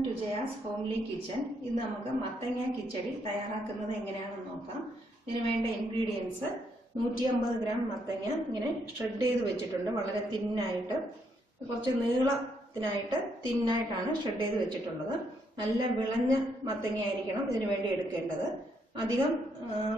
Welcome to Jaya's homely kitchen. ഇന്ന് നമുക്ക് മത്തങ്ങ കിച്ചടി തയ്യാറാക്കുന്നത് എങ്ങനെയാണെന്ന് നോക്കാം. ഇതിന് വേണ്ട ഇൻഗ്രീഡിയൻസ് 150 ഗ്രാം മത്തങ്ങ ഇങ്ങനെ ഷ്രെഡ് ചെയ്ത് വെച്ചിട്ടുണ്ട്. വളരെ തിന്നായിട്ട്, കുറച്ച് നീളത്തിനായിട്ട് തിന്നായിട്ടാണ് ഷ്രെഡ് ചെയ്ത് വെച്ചിട്ടുള്ളത്. നല്ല വിളഞ്ഞ മത്തങ്ങ ആയിരിക്കണം ഇതിനു വേണ്ടി എടുക്കേണ്ടത്. അധികം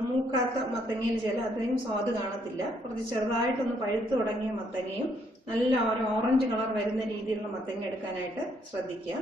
മൂക്കാത്ത മത്തങ്ങയിൽ അത്രയും സ്വാദ് കാണത്തില്ല. കുറച്ച് ചെറുതായിട്ടൊന്ന് പഴുത്തു തുടങ്ങിയ മത്തങ്ങയും നല്ല ഒരു ഓറഞ്ച് കളർ വരുന്ന രീതിയിലുള്ള മത്തങ്ങ എടുക്കാനായിട്ട് ശ്രദ്ധിക്കുക.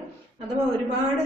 അഥവാ ഒരുപാട്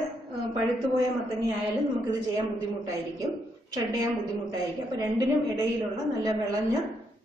പഴുത്തുപോയ മത്തങ്ങ ആയാലും നമുക്കിത് ചെയ്യാൻ ബുദ്ധിമുട്ടായിരിക്കും, ഷ്രെഡ് ചെയ്യാൻ ബുദ്ധിമുട്ടായിരിക്കും. അപ്പോൾ രണ്ടിനും ഇടയിലുള്ള നല്ല വിളഞ്ഞ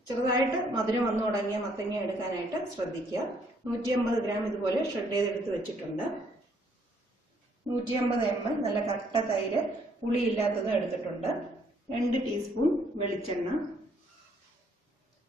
ചെറുതായിട്ട് മധുരം വന്നു തുടങ്ങിയ മത്തങ്ങ എടുക്കാനായിട്ട് ശ്രദ്ധിക്കുക. 150 ഗ്രാം ഇതുപോലെ ഷ്രെഡ് ചെയ്തെടുത്ത് വെച്ചിട്ടുണ്ട്. 150 ml നല്ല കട്ട തൈര്, പുളിയില്ലാത്തതും എടുത്തിട്ടുണ്ട്. 2 ടീസ്പൂൺ വെളിച്ചെണ്ണ,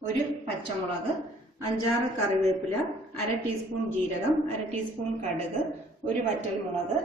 1 പച്ചമുളക്, 5-6 കറിവേപ്പില, 1/2 ടീസ്പൂൺ ജീരകം, 1/2 ടീസ്പൂൺ കടുക്, 1 വറ്റൽമുളക്,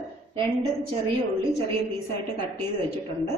2 ചെറിയ ഉള്ളി ചെറിയ പീസായിട്ട് കട്ട് ചെയ്ത് വെച്ചിട്ടുണ്ട്.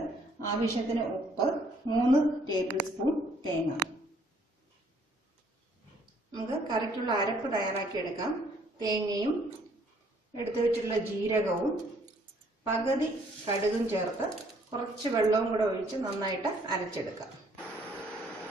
ആവശ്യത്തിന് ഉപ്പ്, 3 ടേബിൾ സ്പൂൺ തേങ്ങ. നമുക്ക് കറിക്കുള്ള അരപ്പ് തയ്യാറാക്കിയെടുക്കാം. തേങ്ങയും എടുത്തു വെച്ചിട്ടുള്ള ജീരകവും പകുതി കടുകും ചേർത്ത് കുറച്ച് വെള്ളവും കൂടെ ഒഴിച്ച് നന്നായിട്ട് അരച്ചെടുക്കാം.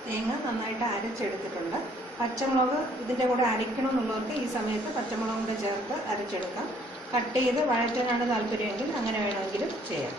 തേങ്ങ നന്നായിട്ട് അരച്ചെടുത്തിട്ടുണ്ട്. പച്ചമുളക് ഇതിൻ്റെ കൂടെ അരയ്ക്കണം എന്നുള്ളവർക്ക് ഈ സമയത്ത് പച്ചമുളകും കൂടെ ചേർത്ത് അരച്ചെടുക്കാം. കട്ട് ചെയ്ത് വഴറ്റാനാണ് താല്പര്യമെങ്കിൽ അങ്ങനെ വേണമെങ്കിലും ചെയ്യാം.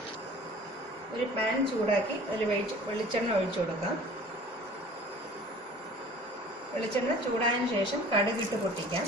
ഒരു പാൻ ചൂടാക്കി അതിൽ വെളിച്ചെണ്ണ ഒഴിച്ചു കൊടുക്കാം. വെളിച്ചെണ്ണ ചൂടായതിനു ശേഷം കടുകിട്ട് പൊട്ടിക്കാം.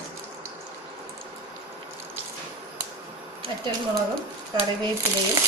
വറ്റൽമുളകും കറിവേപ്പിലയും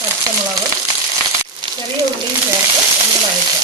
പച്ചമുളകും ചെറിയ ഉള്ളിയും ചേർത്ത് ഒന്ന് വഴറ്റാം.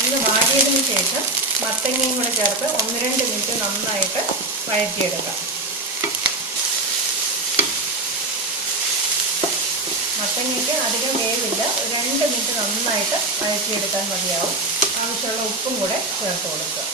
ഒന്ന് വാടിയതിനു ശേഷം മത്തങ്ങയും കൂടെ ചേർത്ത് 1-2 മിനിറ്റ് നന്നായിട്ട് വഴറ്റിയെടുക്കാം. മത്തങ്ങയ്ക്ക് അധികം വേവില്ല, 2 മിനിറ്റ് നന്നായിട്ട് വഴറ്റിയെടുക്കാൻ മതിയാവും. ആവശ്യമുള്ള ഉപ്പും കൂടെ ചേർത്ത് കൊടുക്കുക.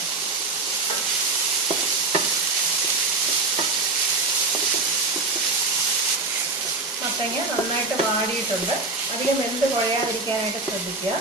മത്തങ്ങ നന്നായിട്ട് വാടിയിട്ടുണ്ട്. അധികം വെന്ത് കുഴയാതിരിക്കാനായിട്ട് ശ്രദ്ധിക്കുക.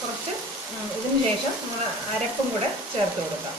കുറച്ച് ഇതിന് ശേഷം നമ്മൾ അരപ്പും കൂടെ ചേർത്ത് കൊടുക്കാം.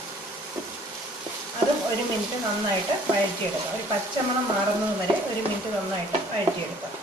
അതും 1 മിനിറ്റ് നന്നായിട്ട് വഴറ്റിയെടുക്കാം. ഒരു പച്ചമണം മാറുന്നത് വരെ 1 മിനിറ്റ് നന്നായിട്ട് വഴറ്റിയെടുക്കാം.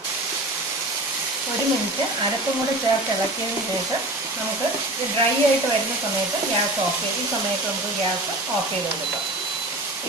1 മിനിറ്റ് അരപ്പും കൂടെ ചേർത്ത് ഇളക്കിയതിന് ശേഷം നമുക്ക് ഡ്രൈ ആയിട്ട് വരുന്ന സമയത്ത് ഗ്യാസ് ഓഫ് ചെയ്ത്, ഈ സമയത്ത് നമുക്ക് ഗ്യാസ് ഓഫ് ചെയ്ത് കൊടുക്കാം.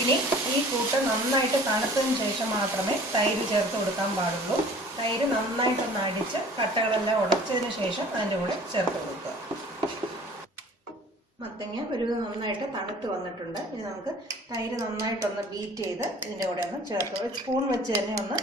ഇനി ഈ കൂട്ട് നന്നായിട്ട് തണുത്തതിന് ശേഷം മാത്രമേ തൈര് ചേർത്ത് കൊടുക്കാൻ പാടുള്ളൂ. തൈര് നന്നായിട്ടൊന്ന് അടിച്ച് കട്ടകളെല്ലാം ഉടച്ചതിന് ശേഷം അതിൻ്റെ കൂടെ ചേർത്ത് കൊടുക്കുക. മത്തങ്ങ ഒരു നന്നായിട്ട് തണുത്ത് വന്നിട്ടുണ്ട്. ഇനി നമുക്ക് തൈര് നന്നായിട്ടൊന്ന് ബീറ്റ് ചെയ്ത് ഇതിൻ്റെ കൂടെ ഒന്ന് ചേർത്ത്, ഒരു സ്പൂൺ വെച്ച് തന്നെ ഒന്ന്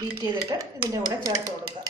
ബീറ്റ് ചെയ്തിട്ട് ഇതിൻ്റെ കൂടെ ചേർത്ത് കൊടുക്കുക.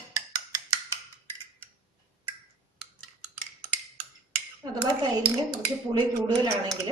അഥവാ തൈരിന് കുറച്ച് പുളി കൂടുതലാണെങ്കിൽ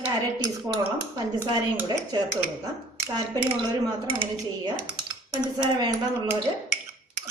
1/2 ടീസ്പൂണോളം പഞ്ചസാരയും കൂടെ ചേർത്ത് കൊടുക്കാം. താല്പര്യമുള്ളവർ മാത്രം അങ്ങനെ ചെയ്യുക. പഞ്ചസാര വേണ്ടെന്നുള്ളവർ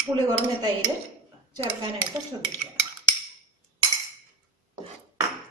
പുളി കുറഞ്ഞ തൈര് ചേർക്കാനായിട്ട് ശ്രദ്ധിക്കുക.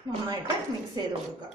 നന്നായിട്ട് മിക്സ് ചെയ്ത് കൊടുക്കുക.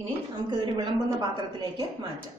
ഇനി നമുക്കിതൊരു വിളമ്പുന്ന പാത്രത്തിലേക്ക് മാറ്റാം.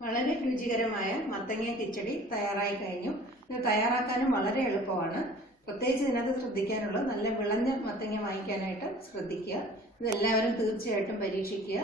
വളരെ രുചികരമായ മത്തങ്ങ കിച്ചടി തയ്യാറായി കഴിഞ്ഞു. ഇത് തയ്യാറാക്കാനും വളരെ എളുപ്പമാണ്. പ്രത്യേകിച്ച് ഇതിനകത്ത് ശ്രദ്ധിക്കാനുള്ളത് നല്ല വിളഞ്ഞ മത്തങ്ങ വാങ്ങിക്കാനായിട്ട് ശ്രദ്ധിക്കുക. ഇതെല്ലാവരും തീർച്ചയായിട്ടും പരീക്ഷിക്കുക.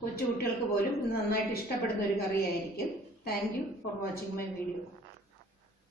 കൊച്ചുകുട്ടികൾക്ക് പോലും ഇത് നന്നായിട്ട് ഇഷ്ടപ്പെടുന്ന ഒരു കറിയായിരിക്കും. Thank you for watching my video.